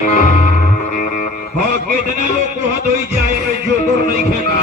हो कितने लोग को धोई जाए में जोकर नहीं खेता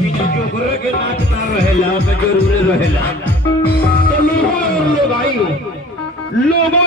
बिना जोकर के नाच ना रहेला में जरूर रहेला। तो लोगों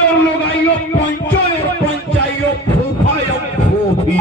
और लोगाइयों पंचों और पंचाइयों फूफा और फूफी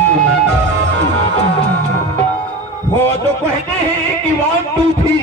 हो तो कहते हैं कि 1 2 3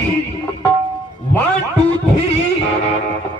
1 2 3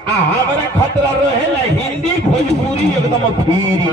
हमारा खतरा रहेला हिंदी भोजपुरी एकदम फिरी।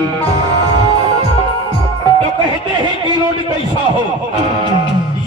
तो कहते हैं कि रोड कैसा हो,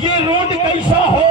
ये रोड कैसा हो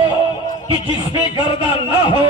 कि जिसमें गर्दा ना हो,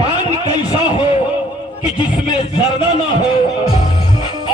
पान कैसा हो कि जिसमें जर्दा ना हो,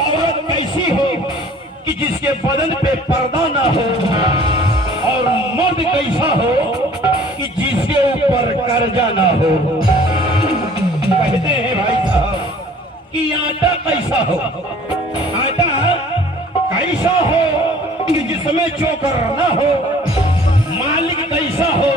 औरत कैसी हो कि जिसके बदन पे पर्दा ना हो, और मर्द कैसा हो कि जिसके ऊपर कर्जा ना हो। कहते हैं भाई साहब कि आटा कैसा हो, आटा कैसा हो कि जिसमें चोकर ना हो, मालिक कैसा हो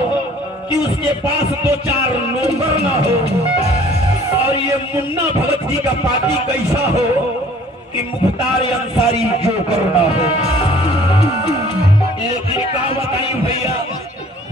कि उसके पास 2-4 नौकर ना हो, और ये मुन्ना भगत जी का पार्टी कैसा हो कि मुख्तार अंसारी जोकर ना हो। लेकिन का बताई भैया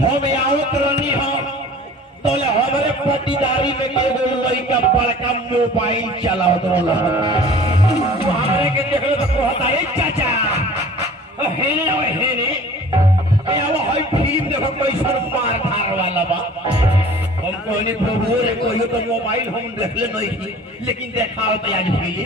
हम आवत रहनी हो तो हमारे पट्टीदारी में लड़का बड़का मोबाइल चलावत रहला हमारे के देख तो कहता है चाचा हेने हाई फिल्म देखो कैसा मार धार वाला बा। हम कहने प्रभु रे कहियो तो मोबाइल हम देखले नहीं लेकिन देखा होता आज फिल्म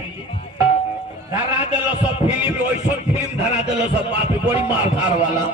धरा दिलो सब फिल्म वैसा फिल्म धरा दिलो सब बाप बड़ी मार धार वाला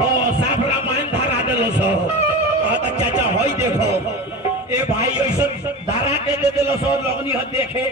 हो साफ रामायण धरा दिलो सब कहता चाचा होई देखो ए भाई ऐसा धरा के दे दिलो सब लगनी है देखे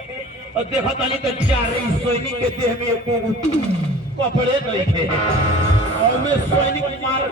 और देखो तनी तो चारे सैनिक के देह में एको कपड़े नहीं थे और में सैनिक मार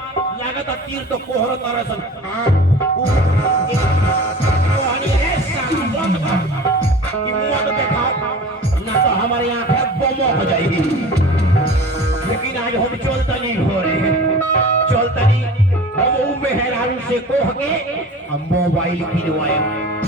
लागत तीर तो कोहर तरह सन कोहनी है शान कि मुंह तो देखा ना तो हमारी आंखें बम हो जाएगी। लेकिन आज हम चलता नहीं हो रहे चलता नहीं हम मेहरारू से कोह के हम मोबाइल किनवाए।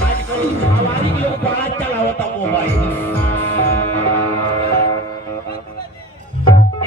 आजकल हमारी लोग बड़ा चलावता मोबाइल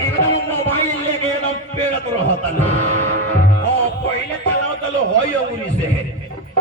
एकदम मोबाइल लेके एकदम पेड़त रहता लोग और पहले चलावता लोग होई अंगुरी से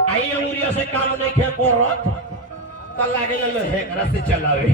आई अंगुरिया से काम नहीं खे करत त लागे लो हेकरा से चलावे।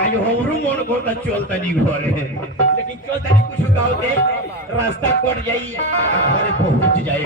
आज हमरो मन करता चलता नहीं घरे लेकिन चलता नहीं कुछ गाँव दे रास्ता कट जाई घरे पहुंच जाए।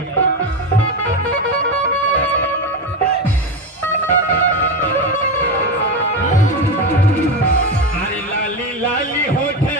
अरे लाली लाली होठे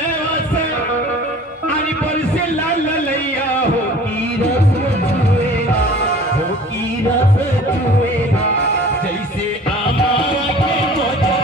से अरे पर से लाल लैया हो की रस जुए जैसे आमा के मोजा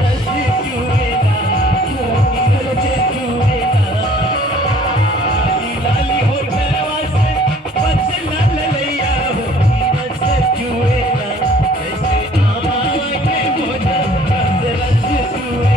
रस जुए लाली होठे से पर से लाल लैया हो की रस जुए जैसे आमा के मोजा रस जुए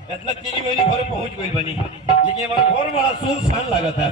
पहुंच गई बनी लेकिन हमारा घर बड़ा सुनसान लगा था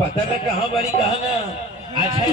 पता नहीं कहाँ बड़ी कहाँ ना अच्छा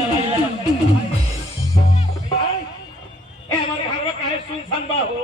हमारे घर में काहे सुनसान बा हो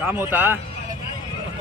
काम होता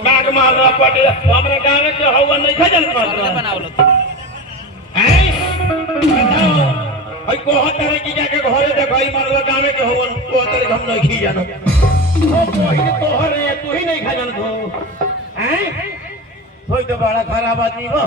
बाग मार रहा पटे हमारे गांव में के हवा नहीं खजन कर रहा बनावल तू हैं बताओ भाई को तरह की जाके घरे देखो ई मार गांव में के हवा को तरह हम नहीं खी जानो ओ कोई तोहरे तू ही नहीं खजन को हैं कोई तो बड़ा खराब आदमी हो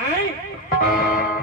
हैं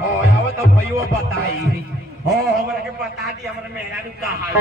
हो आवे तो भईयो बताई हो हमरा के बता दी हमरा मेहरारू का हाल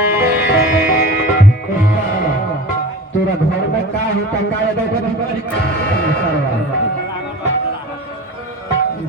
तोरा घर में का होता का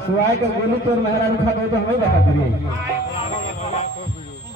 सुआई के गोली तोर मेहरारू खा दे तो हमें बता करिए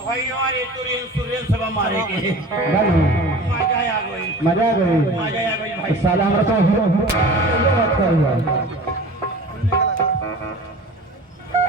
भईयो अरे तोर इंश्योरेंस बा मारे के मजा आ गई मजा आ गई भाई साला हमरा तो बात कर रहा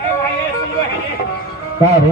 ए भाई सुन लो है का रे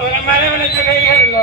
और हमारे वाले जगह ही है लो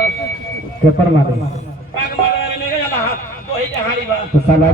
पेपर मारे पाग मारे वाले नहीं गया ना तो ही कहानी बा तो साला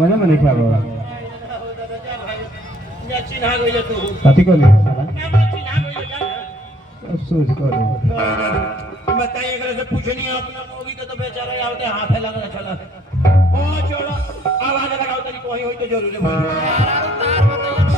मजा में नहीं क्या बाबा मैं चिन्हा गई तू कथी को नहीं साला मैं चिन्हा गई जान अफसोस करे बताइए अगर से पूछनी है अपना मोगी का तो बेचारा आवते हाथ लग रहा चला ओ छोड़ो आवाज लगाओ तेरी कोई होई तो जरूर है तार बताइए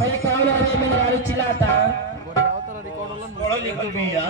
अरे कौन है मेरा गाड़ी चिल्लाता बड़ा लिखल भैया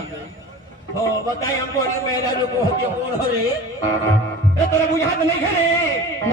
हो बताइए हम बड़ी मेरा लोग हो के कौन हो रे ए तोरा बुझात नहीं खरे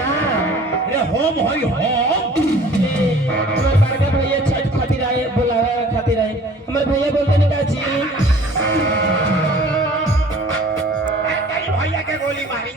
ना रे होम होई होम हमारे बड़का भैया छठ खातिर आए बुलावा खातिर आए हमारे भैया बोलते नहीं का जी तेरी भैया के गोली मारी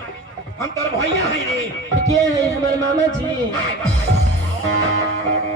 हम तोर भैया है रे के है हमारे मामा जी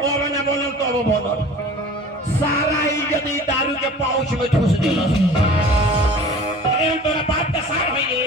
ओ बना बोलल तो वो बोलल सारा इज्जत ई दारू के पाउच में ठूस दिलस अरे हम तोरा बाप का सार है रे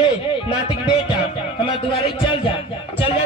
ए नातिक बेटा हमारे दुआरे चल जा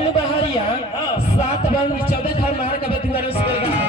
नु बहरिया 7 बंग 14 घर मार के दुआरे से गया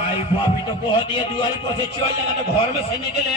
आई बापी तो कह दिए दुआरी पर से चल जाना तो घर में से निकले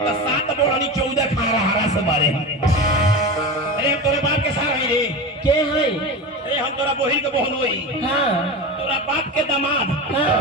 तो 7 बोलनी 14 खा रहा से मारे अरे हम तोरे बाप के सार है रे के है अरे हम तोरा बहिन के बहन होई हां तोरा बाप के दामाद हां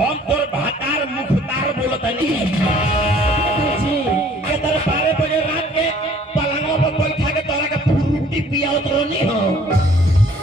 हम तोर भातार मुखतार बोलतनी जी ये तेरे 12 बजे रात के पलंगों पर बैठा के तोरा के फ्रूटी पियावत रहनी हो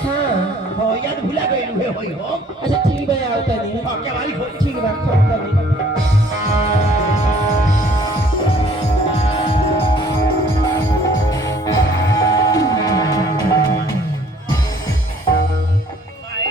हां हो याद भुला गई हुए होई हो अच्छा ठीक बा आवता नहीं हां क्या वाली हो ठीक बा खाता नहीं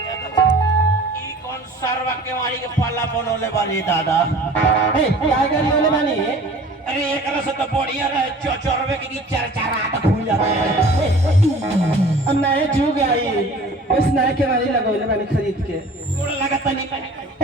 ई कौन सरवा के वाली के पाला बनोले वाली दादा ए क्या कर ले बानी अरे एकरा से तो बढ़िया रहे चोचरवे की चार चार हाथ खुल जाते हैं अब नया जुग आई बस नया के वाली लगौले बानी खरीद के गोड़ लगता नहीं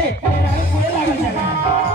ए तेरा कोई लागल जाना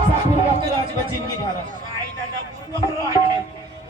सब पूरा के राज में जिंदगी भर आई दादा बुरबक रहे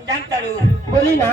जानता रू बोली ना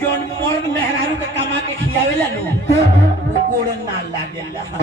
जोन मर्द मेहरारू के कमा के खियावेला नु वो गोड़ ना लागेला हम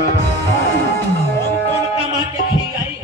कौन कमा के खियाई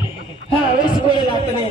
हां वैसे बोले लागत ने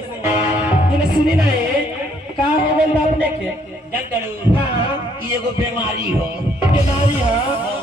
इने सुनी ना ए का हो गइल बा अपने के जानता रू हां ई एगो बीमारी हो बीमारी हां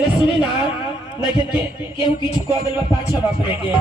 इने सुनी ना लेकिन के केहू किछ कह देल बा पाछा बाप रे के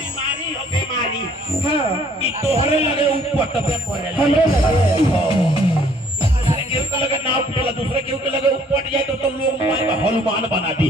बीमारी हो बीमारी हां ई तोहरे लगे ऊपर पे पड़ेला हमरे लगे दूसरे केहू के लगे नाव टूटेला दूसरे केहू के लगे ऊपर जाए तो लोग माय का हनुमान बना दी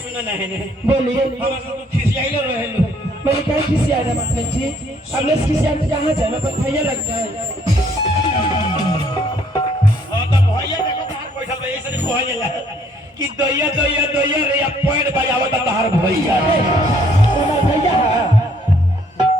सुन ना है ने बोलिए हम सब खिसियाई रहे लो मैं क्या किसी आ रहा मतलब जी अब ले किसी आ कहां जाए मैं भैया लग जाए हां तो भैया देखो बाहर बैठल बे ऐसे कह गेला कि दैया दैया दैया रे पॉइंट बजावत बाहर भैया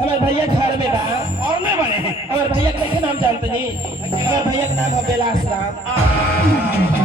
हमारे भैया घर में बा और नहीं बने हमारे भैया का नाम जानते नहीं हमारे भैया का नाम है बेलास राम